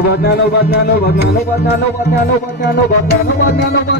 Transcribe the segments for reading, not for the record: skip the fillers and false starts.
ज्ञानोबा ज्ञानोबा ज्ञानोबा ज्ञानोबा ज्ञानोबा ज्ञानोबा ज्ञानोबा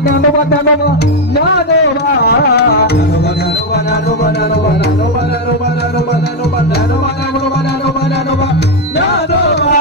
ज्ञानोबा ज्ञानोबा ज्ञानोबा ज्ञानोबा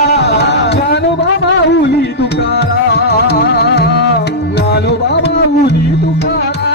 ज्ञानोबा माऊली तुकाराम ज्ञानोबा माऊली तुकाराम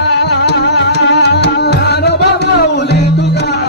ज्ञानोबा माऊली तुकाराम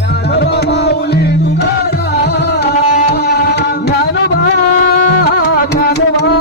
ज्ञानोबा माऊली तुकाराम ज्ञानोबा ज्ञानोबा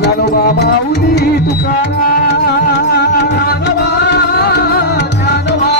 ज्ञानोबा माऊली तुकाराम ज्ञानोबा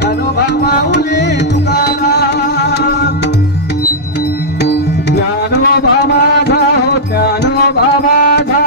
ज्ञानोबा माऊली तुकाराम ज्ञानोबा माझा हो ज्ञानोबा माझा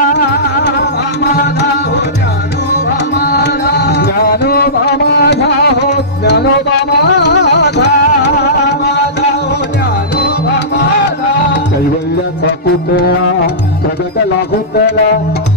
माझा हो ज्ञानोबा माझा ज्ञानोबा माझा हो ज्ञानोबा माझा माझा हो ज्ञानोबा माझा कैवल्याचा पुतळा प्रगटला पुतळा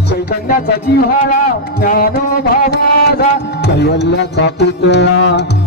चैतन्याचा जिव्हाळा ज्ञानोबा माझा कैवल्याचा पुतळा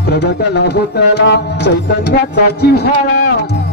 प्रगटला पुतळा चैतन्याचा जिव्हाळा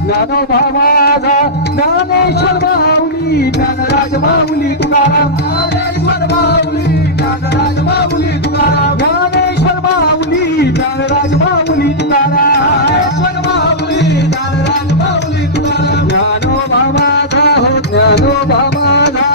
ज्ञानोबा माझा ज्ञानेश्वर माऊली ज्ञानराज माऊली तुकाराम ज्ञानेश्वर माऊली ज्ञानराज माऊली तुकाराम ज्ञानेश्वर माऊली ज्ञानराज माऊली तुकाराम माऊली ज्ञानराज माऊली तुकाराम ज्ञानोबा माझा हो ज्ञानोबा माझा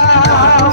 हो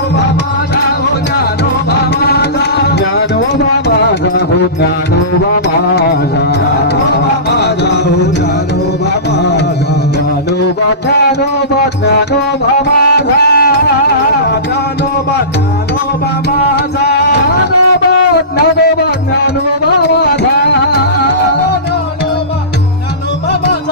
ज्ञानोबा माझा ज्ञानोबा माझा हो ज्ञानोबा माझा हो ज्ञानोबा माझा ज्ञानोबा ज्ञानोबा ज्ञानोबा